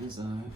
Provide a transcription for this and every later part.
Design.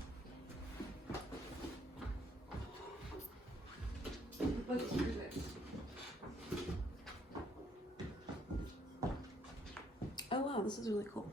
Oh wow, this is really cool.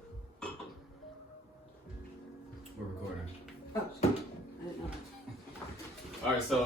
We're recording. Oh, shoot. I didn't know that. All right, so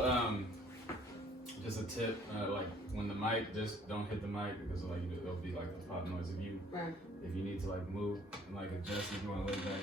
just a tip, like when the mic, just don't hit the mic because like it'll be like a pop noise. If you need to like move and like adjust, if you want to lay back,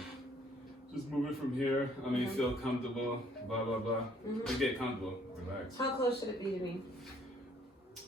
just move it from here. I mean, feel comfortable, blah blah blah. Just get comfortable, relax. How close should it be to me?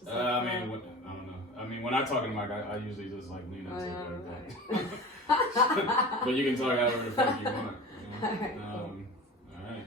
I mean, I don't know. I mean, when I talk in the mic, I usually just like lean into it. But you can talk however the fuck you want. You know? Alright,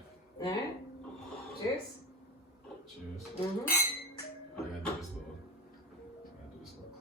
cool. Alright. Cheers. Cheers. I gotta do this little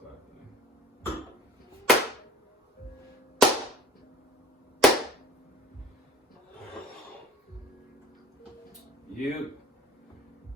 clap thing.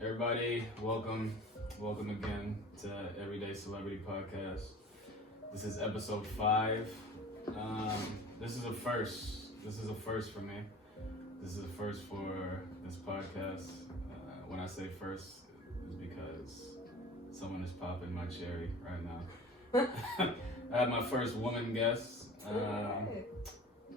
Everybody, welcome again to Everyday Celebrity Podcast. This is episode 5. This is a first. This is a first for me. This is a first for this podcast. When I say first, it's because someone is popping my cherry right now. I had my first woman guest.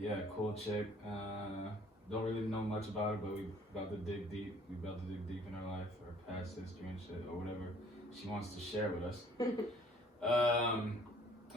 Yeah, cool chick. Don't really know much about her, but we about to dig deep. We about to dig deep in her life, her past history and shit, or whatever she wants to share with us.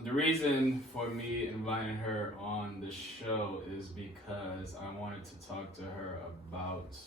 The reason for me inviting her on the show is because I wanted to talk to her about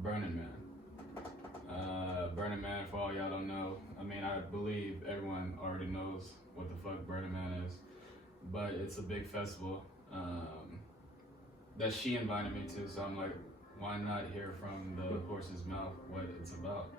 Burning Man. Burning Man, for all y'all don't know, I mean, I believe everyone already knows what the fuck Burning Man is, but it's a big festival that she invited me to, so I'm like, why not hear from the horse's mouth what it's about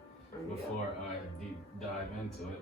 before I deep dive into it.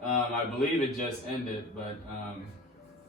I believe it just ended, but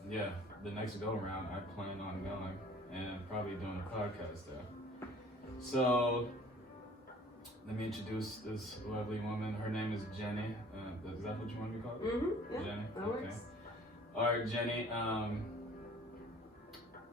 yeah, the next go around I plan on going and probably doing a podcast there. So let me introduce this lovely woman. Her name is Jenni. Is that what you want me to call her? Yeah, Jenni? that Okay. works. All right, Jenni,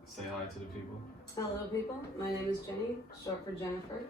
say hi to the people. Hello people, my name is Jenni, short for Jennifer.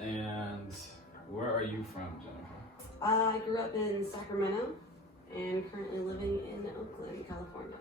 And where are you from, Jennifer? I grew up in Sacramento and currently living in Oakland, California.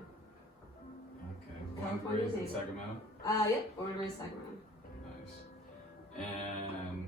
Okay, born and raised in Sacramento? Yep, born and raised Sacramento. Nice. And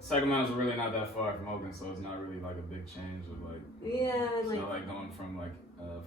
Sacramento's really not that far from Oakland, so it's not really like a big change of like... Yeah, it's like... not like going from like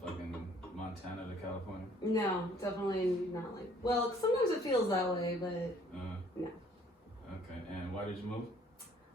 fucking Montana to California? No, definitely not like... Well, sometimes it feels that way, but no. Okay, and why did you move?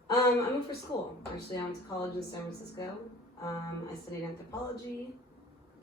I moved for school. Actually, I went to college in San Francisco. I studied anthropology,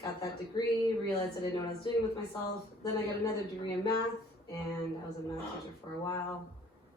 got that degree, realized I didn't know what I was doing with myself. Then I got another degree in math, and I was a math teacher for a while.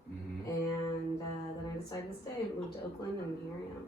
And then I decided to stay, moved to Oakland, and here I am.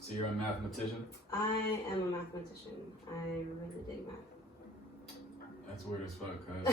So you're a mathematician? I am a mathematician. I really dig math. That's weird as fuck, cause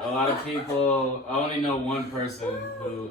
a lot of people, I only know one person who,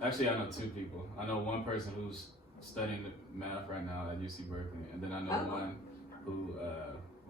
actually I know 2 people. I know one person who's studying math right now at UC Berkeley, and then I know one who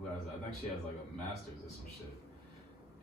has, I think she has like a master's or some shit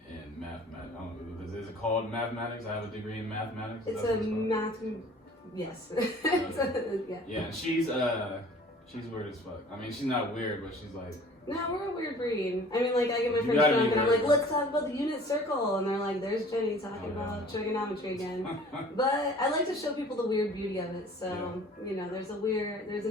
in mathematics. I don't know, is it called mathematics? I have a degree in mathematics. It's a math, yes. Yeah. Yeah, and she's weird as fuck. I mean, she's not weird, but she's like, no, we're a weird breed. I mean, like, I get my friends drunk and I'm like, let's talk about the unit circle. And they're like, there's Jenni talking about trigonometry again. But I like to show people the weird beauty of it. So, you know, there's an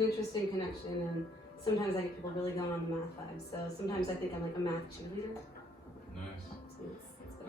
interesting connection. And sometimes I get people really going on the math vibe. So sometimes I think I'm like a math cheerleader. Nice. So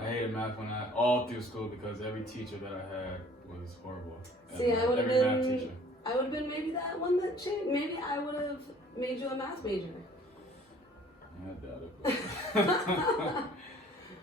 I hated math all through school because every teacher that I had was horrible. See, I would have been maybe that one that changed. Maybe I would have made you a math major. I doubt it.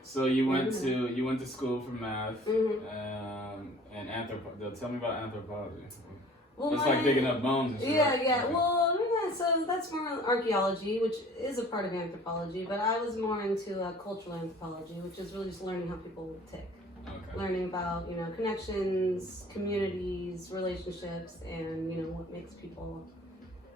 So you went to school for math and anthropology. Tell me about anthropology. Well, it's like digging up bones and shit. Yeah, right? yeah. Okay. Well, yeah, so that's more archaeology, which is a part of anthropology, but I was more into cultural anthropology, which is really just learning how people tick. Okay. Learning about, you know, connections, communities, relationships, and, you know, what makes people,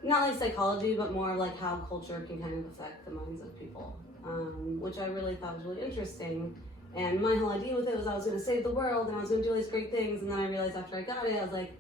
not like psychology, but more like how culture can kind of affect the minds of people. which I really thought was really interesting. And my whole idea with it was I was going to save the world and I was going to do all these great things. And then I realized after I got it, I was like,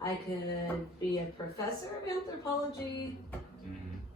I could be a professor of anthropology,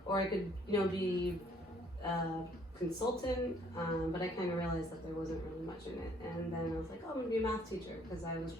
or I could, be a consultant. But I kind of realized that there wasn't really much in it. And then I was like, oh, I'm going to be a math teacher, because I was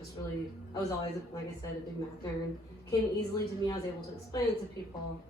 always, like I said, a big math nerd. Came easily to me. I was able to explain it to people.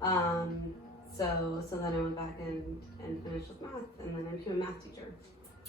So then I went back and finished with math, and then I became a math teacher.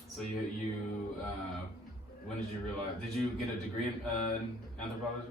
So you when did you realize? Did you get a degree in anthropology?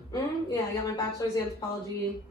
Yeah, I got my bachelor's in anthropology.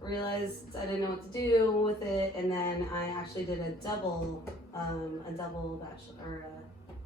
Realized I didn't know what to do with it, and then I actually did a double bachelor, or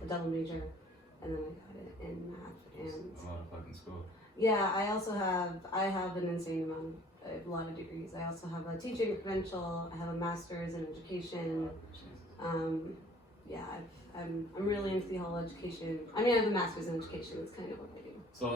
a double major, and then I got it in math and. A lot of fucking school. Yeah, I have an insane amount. I have a lot of degrees. I also have a teaching credential. I have a master's in education. I'm really into the whole education. I mean, I have a master's in education. It's kind of what I do. So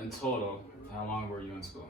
in total, how long were you in school?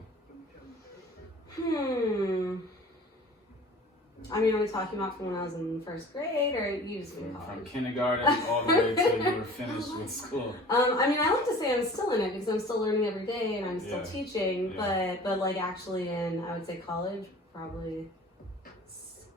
I mean, are we talking about from when I was in first grade, or you just in college? From kindergarten all the way till you were finished with school. I mean, I like to say I'm still in it because I'm still learning every day and I'm still teaching. Yeah. But like actually in, I would say college, probably,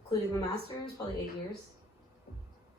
including the master's, probably 8 years.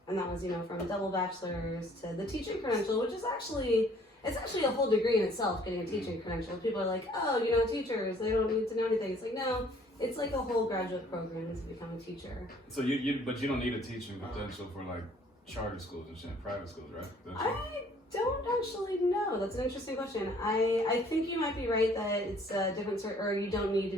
And that was, from double bachelor's to the teaching credential, which is actually a whole degree in itself, getting a teaching credential. People are like, oh, teachers, they don't need to know anything. It's like, no. It's like a whole graduate program to become a teacher. So but you don't need a teaching credential for like charter schools and shit, private schools, right? I don't actually know. That's an interesting question. I think you might be right that it's a different or you don't need to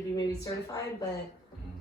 be maybe certified, but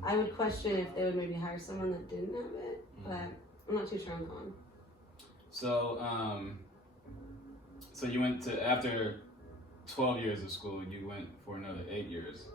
I would question if they would maybe hire someone that didn't have it. But I'm not too sure on that one. So you went to, after 12 years of school, you went for another 8 years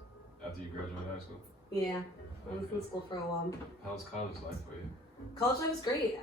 after you graduated high school? Yeah, I was in school for a while. How was college life for you? College life was great.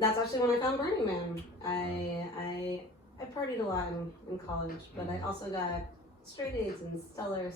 That's actually when I found Burning Man. I partied a lot in college, but I also got straight A's and stellar.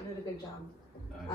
I did a good job. Nice.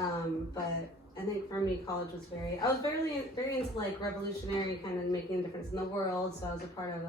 But I think for me, college was I was very into like revolutionary, kind of making a difference in the world. So I was a part of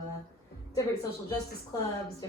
different social justice clubs.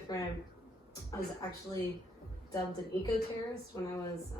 I was actually dubbed an eco-terrorist when I was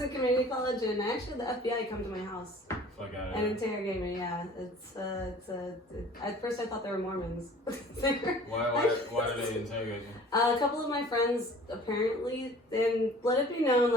in community college, and actually the FBI come to my house and interrogate me. Yeah, at first I thought they were Mormons. Why did they interrogate you? A couple of my friends apparently, and let it be known,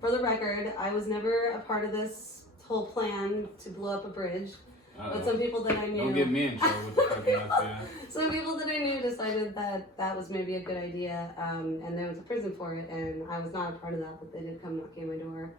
for the record, I was never a part of this whole plan to blow up a bridge. But some people that I knew... Don't get me in trouble with the fucking FBI. Some people that I knew decided that was maybe a good idea, and they went to prison for it, and I was not a part of that, but they did come knocking on my door.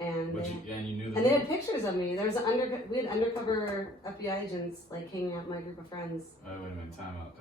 And you knew them. And they had pictures of me. There was we had undercover FBI agents, like, hanging out with my group of friends. Wait a minute, time out.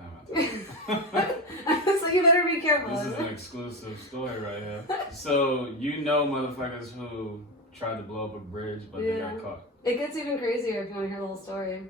So you better be careful. This is an exclusive story right here. So motherfuckers who tried to blow up a bridge, but they got caught. It gets even crazier if you want to hear the whole story.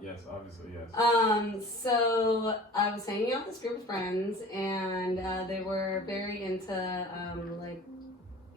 Yes, obviously, yes. So I was hanging out with this group of friends, and they were very into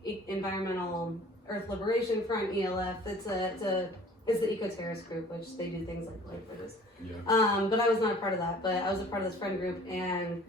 environmental Earth Liberation Front, ELF. It's the eco-terrorist group, which they do things like bridges. Yeah. But I was not a part of that. But I was a part of this friend group, and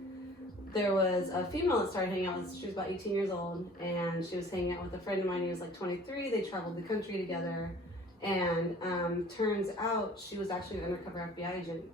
there was a female that started hanging out with us. She was about 18 years old, and she was hanging out with a friend of mine who was like 23. They traveled the country together. And turns out she was actually an undercover FBI agent.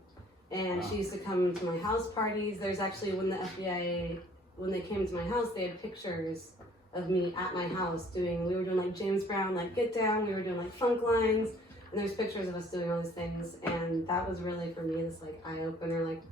And she used to come to my house parties. There's actually, when they came to my house, they had pictures of me at my house we were doing like James Brown, like Get Down, we were doing like funk lines, and there's pictures of us doing all these things. And that was really, for me, this like eye-opener, like,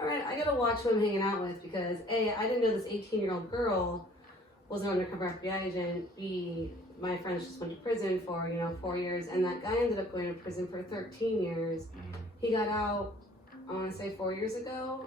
all right, I gotta watch who I'm hanging out with, because A, I didn't know this 18-year-old girl was an undercover FBI agent. B, my friends just went to prison for 4 years, and that guy ended up going to prison for 13 years. He got out, I want to say 4 years ago,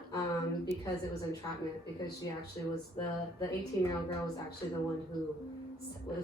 because it was entrapment, because she actually was the 18-year-old girl was actually the one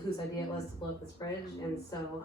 whose idea it was to blow up this bridge. And so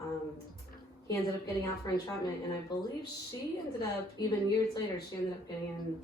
he ended up getting out for entrapment, and I believe she ended up, even years later, she ended up getting in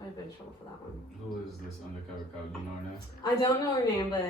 quite a bit of trouble for that one. Who is this undercover cop? Do you know her name? I don't know her name, but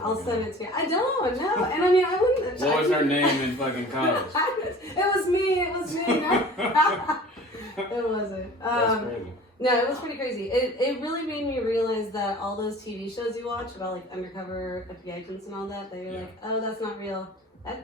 I'll send it to you. I don't know. And I mean, I wouldn't. What was her name in fucking college? It was me. No. It wasn't. That's crazy. No, it was pretty crazy. It really made me realize that all those TV shows you watch about like undercover FBI agents and all that, that you're like, oh, that's not real.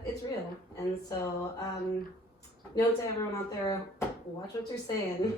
It's real. And so, note to everyone out there, watch what you're saying.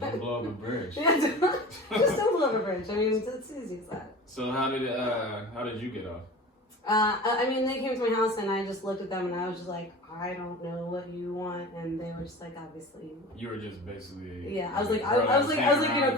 Don't blow up a bridge. Yeah, just don't blow up a bridge. I mean, it's easy as that. So how did you get off? I mean, they came to my house and I just looked at them and I was just like, I don't know what you want, and they were just like, obviously. You were just basically. Yeah, I was like,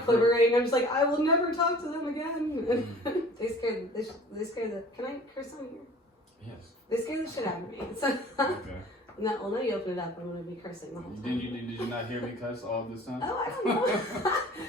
quivering. I'm just like, I will never talk to them again. They scared the. Can I curse on here? Yes. They scared the shit out of me. So. Okay. No, well, now you open it up, I'm gonna be cursing the whole time. Did you not hear me cuss all this time? Oh, I don't know.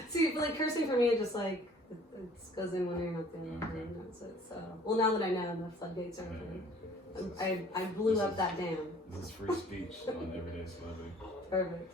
See, but like cursing for me, it just like it goes in when you're not there. Okay. That's it. So, well, now that I know, the floodgates are open. I blew up that dam. This is free speech on Everyday Celebrity. Perfect.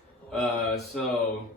So,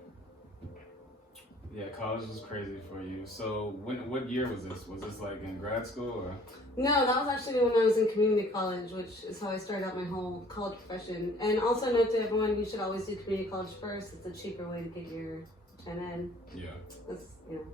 yeah, college was crazy for you. So, what year was this? Was this like in grad school or? No, that was actually when I was in community college, which is how I started out my whole college profession. And also note to everyone, you should always do community college first. It's a cheaper way to get your Gen Ed. Yeah. That's, you know.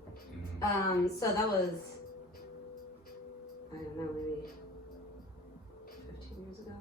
Mm-hmm. So that was, I don't know, maybe 15 years ago.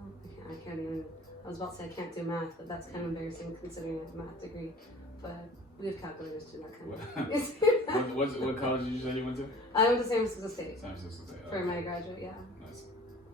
I can't even, I was about to say I can't do math, but that's kind of embarrassing considering I have a math degree. But we have calculators too, that kind of thing. What college did you say you went to? I went to San Francisco State. San Francisco State. For my graduate, yeah. Nice.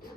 Yeah.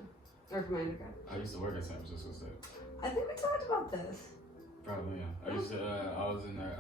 Or for my undergrad. I used to work at San Francisco State. I think we talked about this. Probably, yeah. I was in there,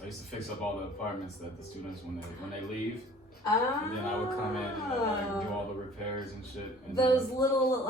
I used to fix up all the apartments that the students, when they leave, and then I would come in and like do all the repairs and shit. And those little,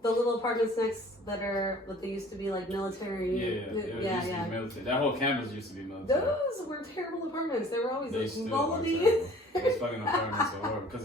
the little apartments next that are what they used to be like military. Yeah. Military. That whole campus used to be military. Those were terrible apartments. They were always like moldy. Those fucking apartments are horrible because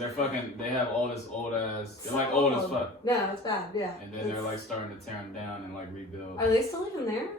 they have all this old ass. They're like old as fuck. No, it's bad. Yeah. And then they're like starting to tear them down and like rebuild. Are they still even there?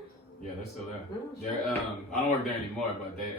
Yeah, they're still there. Oh, they're I don't work there anymore, but they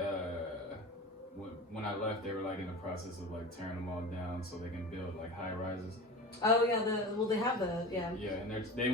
when I left, they were like in the process of like tearing them all down so they can build like high rises. Oh yeah, they have yeah. Yeah, and they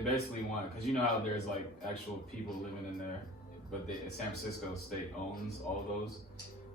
basically want, because you know how there's like actual people living in there, but San Francisco State owns all of those,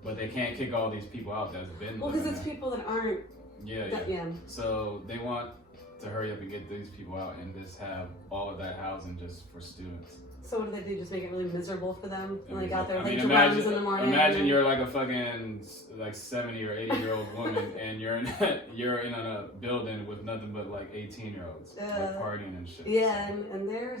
but they can't kick all these people out that's been. Well, because it's people that aren't. Yeah. So they want to hurry up and get these people out and just have all of that housing just for students. So what do? Just make it really miserable for them? Like out there, I mean, like imagine in the morning. Imagine you're like a fucking like 70 or 80-year-old woman, and you're in a building with nothing but like 18-year-olds like partying and shit. Yeah, so and they're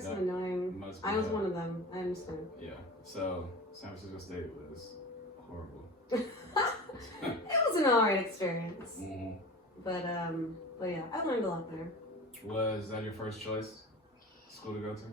so annoying. I was one of them. I understand. Yeah. So San Francisco State was horrible. It was an alright experience. Mm-hmm. But yeah, I learned a lot there. Was that your first choice school to go to?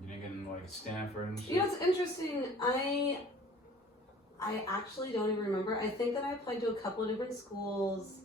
You didn't get in like Stanford and shit? You know, it's interesting. I actually don't even remember. I think that I applied to a couple of different schools,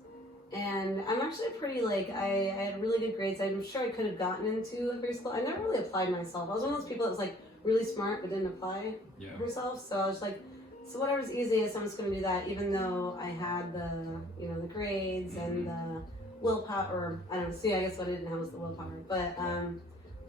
and I'm actually pretty like I had really good grades. I'm sure I could have gotten into a free school. I never really applied myself. I was one of those people that was like really smart but didn't apply herself. So I was like, so whatever's easiest, I'm just going to do that, even though I had the the grades and the willpower. Or I don't know. See, I guess what I didn't have was the willpower, but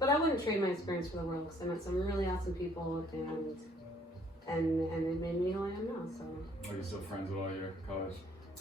I wouldn't trade my experience for the world because I met some really awesome people and it made me who I am now. So. Are you still friends with all your college?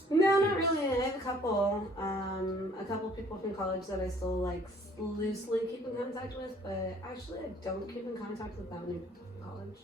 No, not really. I have a couple people from college that I still like loosely keep in contact with, but actually I don't keep in contact with that many people from college.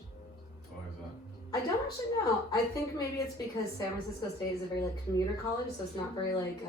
Why is that? I don't actually know. I think maybe it's because San Francisco State is a very like commuter college, so it's not very like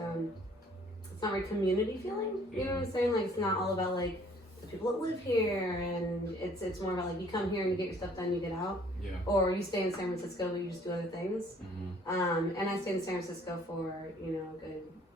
it's not very community feeling. You know what I'm saying? Like it's not all about like the people that live here, and it's more about like you come here and you get your stuff done, you get out. Yeah. Or you stay in San Francisco but you just do other things. Mm-hmm. And I stayed in San Francisco for a good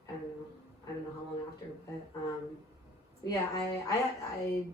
I don't know how long after, but yeah, I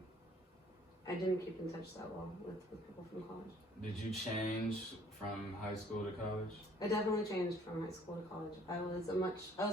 didn't keep in touch that well with people from college. Did you change from high school to college? I definitely changed from high school to college. I was a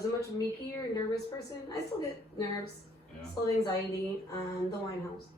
much meekier, nervous person. I still get nerves. Yeah. Still have anxiety. The wine helps.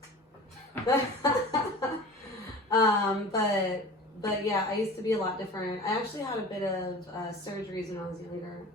But yeah, I used to be a lot different. I actually had a bit of surgeries when I was younger.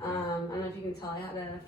I don't know if you can tell. I had a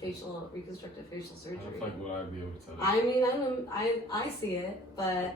reconstructive facial surgery. How the fuck would I be able to tell that? I mean, I see it, but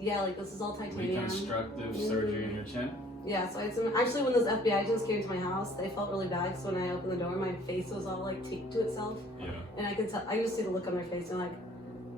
yeah, like this is all titanium. Reconstructive surgery in your chin? Yeah, so I had some. Actually, when those FBI agents came to my house, they felt really bad. So when I opened the door, my face was all like taped to itself. Yeah. And I could tell. I could see the look on their face, and like,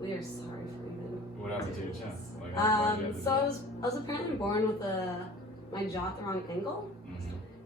we are sorry for you. What happened to your chin? Like, So I was apparently born with my jaw at the wrong angle.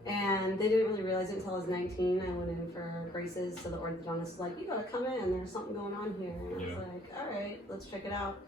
And they didn't really realize it until I was 19. I went in for braces, so the orthodontist was like, you gotta come in, there's something going on here. And I was like, all right, let's check it out.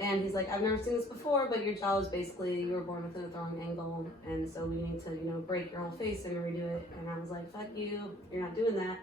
And he's like, I've never seen this before, but your jaw is basically, you were born with it at the wrong angle, and so we need to, break your whole face and redo it. And I was like, fuck you, you're not doing that.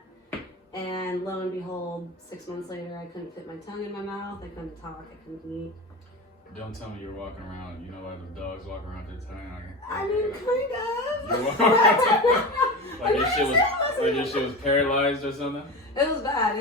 And lo and behold, 6 months later, I couldn't fit my tongue in my mouth, I couldn't talk, I couldn't eat. Don't tell me you're walking around, like the dogs walk around their tongue. I mean, kind of. You're walking around like your shit was paralyzed or something? It was bad.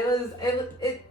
It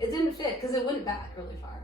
didn't fit because it went back really far.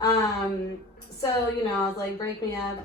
Wow. So, I was like, break me up.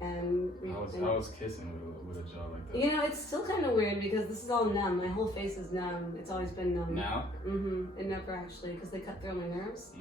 And I was kissing with a jaw like that. It's still kind of weird because this is all numb. My whole face is numb. It's always been numb. Now? It never actually, because they cut through my nerves.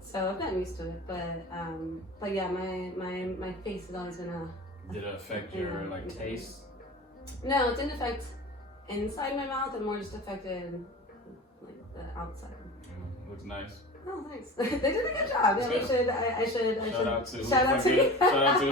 So I've gotten used to it, but yeah, my face has always been a. Did it affect your taste? No, it didn't affect inside my mouth. It more just affected the outside. Looks nice. Oh, thanks. They did a good job. Yeah, I should. Shout out to me. Shout out to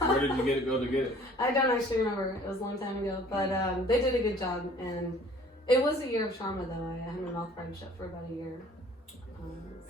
where did you go to get it? I don't actually remember. It was a long time ago, but they did a good job, and it was a year of trauma though. I had my mouth pried shut for about a year.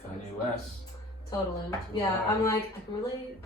Kanye West. Totally. Yeah, I'm like, I can relate.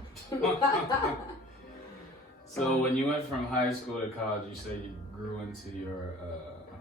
So when you went from high school to college, you said you grew into your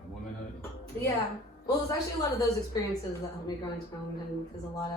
womanhood? Yeah. Well, it was actually a lot of those experiences that helped me grow into my womanhood, because a lot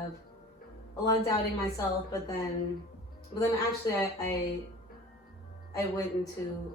of doubting myself, but then actually I went into,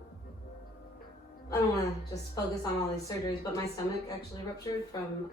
I don't want to just focus on all these surgeries, but my stomach actually ruptured from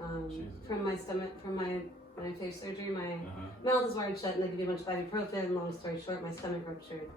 my when I faced surgery. My mouth is wired shut, and they give you a bunch of ibuprofen. Long story short, my stomach ruptured,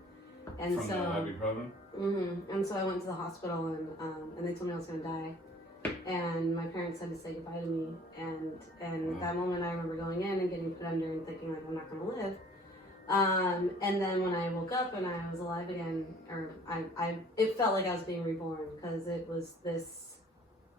and from so the ibuprofen. And so I went to the hospital, and they told me I was gonna die, and my parents had to say goodbye to me, and at that moment I remember going in and getting put under and thinking like I'm not gonna live. And then when I woke up and I was alive again, it felt like I was being reborn, because it was this,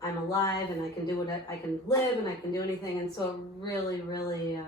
I'm alive and I can do I can live and I can do anything. And so it really, really,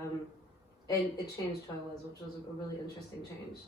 it changed who I was, which was a really interesting change.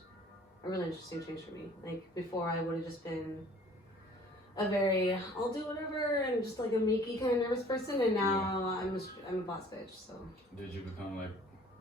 A really interesting change for me. Like before I would have just been a very, I'll do whatever, and just like a meeky kind of nervous person. And now I'm a boss bitch, so. Did you become like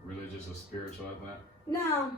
religious or spiritual like that? No.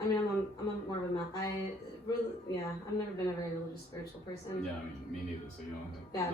I mean, I'm a more of a I've never been a very religious, spiritual person. Yeah, I mean, me neither. So you don't think. Yeah,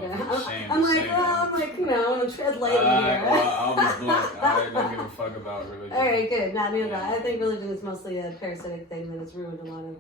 shame. I'm like, I'm gonna tread lightly here. I'll be blunt. I don't give a fuck about religion. All right, good. Not neither that. I think religion is mostly a parasitic thing that has ruined a lot of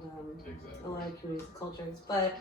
communities and cultures. But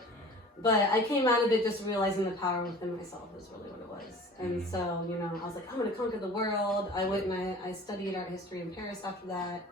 I came out of it just realizing the power within myself is really what it was. And so, I was like, I'm gonna conquer the world. I went and I studied art history in Paris after that.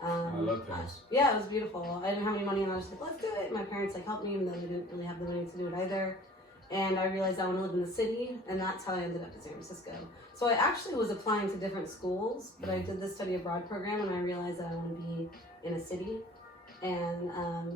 I love Paris. Yeah, it was beautiful. I didn't have any money, and I was like, let's do it. My parents helped me, even though they didn't really have the money to do it either. And I realized I want to live in the city, and that's how I ended up in San Francisco. So I actually was applying to different schools, but I did the study abroad program, and I realized that I want to be in a city. And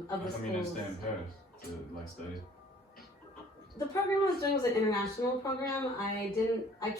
of the schools. How come you didn't stay in Paris to study? The program I was doing was an international program. I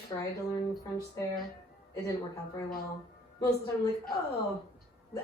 tried to learn French there. It didn't work out very well. Most of the time, I'm like, oh.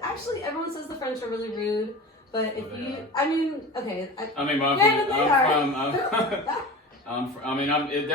Actually, everyone says the French are really rude, but if they're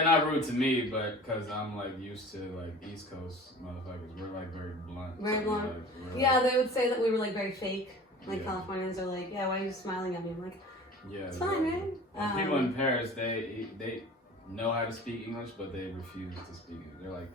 not rude to me, but because I'm like used to like East Coast motherfuckers. We're like very blunt. Very blunt. They would say that we were like very fake. Like Californians are like, yeah, why are you smiling at me? I'm like, it's fine, man. People in Paris, they know how to speak English, but they refuse to speak it. They're like,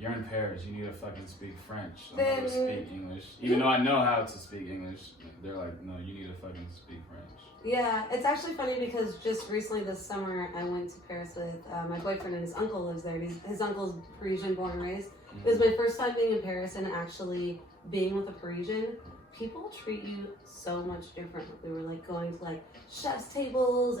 you're in Paris, you need to fucking speak French. I'm not to speak English. Even though I know how to speak English, they're like, no, you need to fucking speak French. Yeah, it's actually funny because just recently this summer, I went to Paris with my boyfriend, and his uncle lives there. His uncle's Parisian, born and raised. It was my first time being in Paris, and actually being with a Parisian, people treat you so much different. We were like going to like chef's tables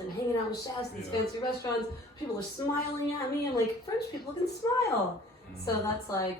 and hanging out with chefs in these fancy restaurants. People are smiling at me. I'm like, French people can smile. So that's like,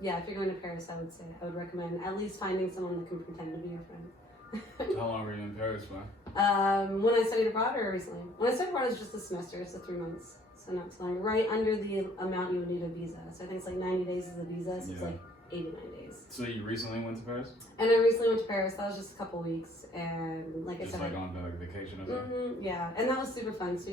yeah, if you're going to Paris, I would say I would recommend at least finding someone that can pretend to be your friend. How long were you in Paris for? When I studied abroad or recently? When I studied abroad, it was just a semester, so 3 months. So not too long. Right under the amount you would need a visa. So I think it's like 90 days is a visa, so it's like 89 days. So you recently went to Paris? And I recently went to Paris. That was just a couple weeks, and like I said, like on like vacation or something. Yeah, and that was super fun. So we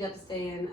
got to stay in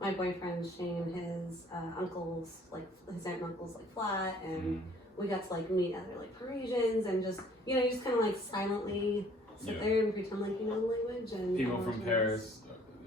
my boyfriend Shane, his uncle's like his aunt and uncle's like flat, and we got to like meet other like Parisians and just you just kind of like silently sit there and pretend like you know the language. And people from Paris,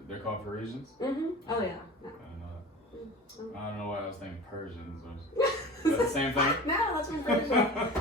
they're called Parisians. Oh yeah. I don't know that. I don't know why I was thinking Persians. Is that the same thing? No, that's from Persia.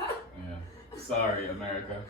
Yeah. Sorry, America.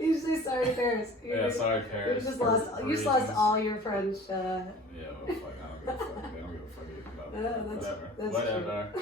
You say sorry, Paris. Sorry, Paris. You just lost all your French. Yeah, well, fuck. I don't give a fuck. They don't give a fuck about that's whatever.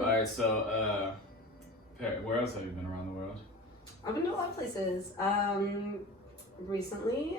All right, so where else have you been around the world? I've been to a lot of places. Recently,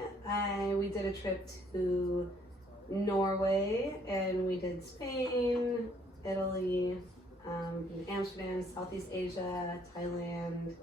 we did a trip to Norway, and we did Spain, Italy, Amsterdam, Southeast Asia, Thailand,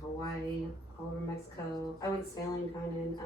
Hawaii, all over Mexico. I went sailing kind of in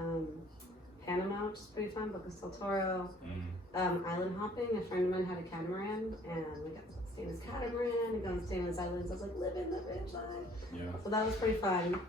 Panama, which is pretty fun, Bocas del Toro. Island hopping. A friend of mine had a catamaran, and we got to stay in his catamaran and go and stay on his islands. I was like, living the rich life. Yeah. So that was pretty fun.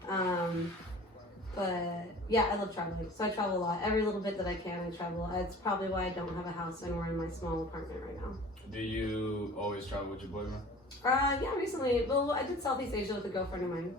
But yeah, I love traveling. So I travel a lot. Every little bit that I can, I travel. It's probably why I don't have a house anywhere in my small apartment right now. Do you always travel with your boyfriend? Yeah, recently. Well, I did Southeast Asia with a girlfriend of mine.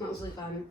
That was really fun.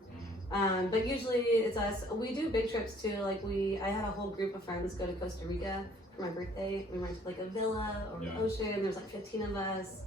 But usually it's us. We do big trips too. Like I had a whole group of friends go to Costa Rica for my birthday. We went to like a villa over the ocean. There's like 15 of us,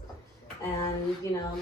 and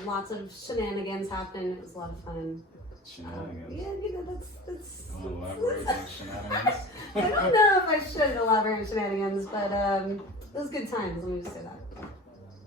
lots of shenanigans happened. It was a lot of fun. Shenanigans. Yeah, that's. Elaborate on shenanigans. I don't know if I should elaborate on shenanigans, but it was good times. Let me just say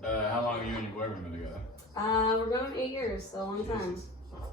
that. How long have you and your boyfriend been together? We're going on 8 years, so a long time.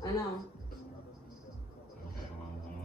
I know. Okay, well, I don't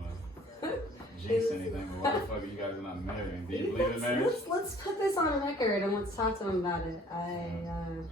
want to jinx anything, but why the fuck are you guys not married? Do you believe in marriage? Let's put this on record and let's talk to him about it.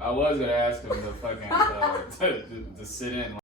I was gonna ask him to fucking to sit in.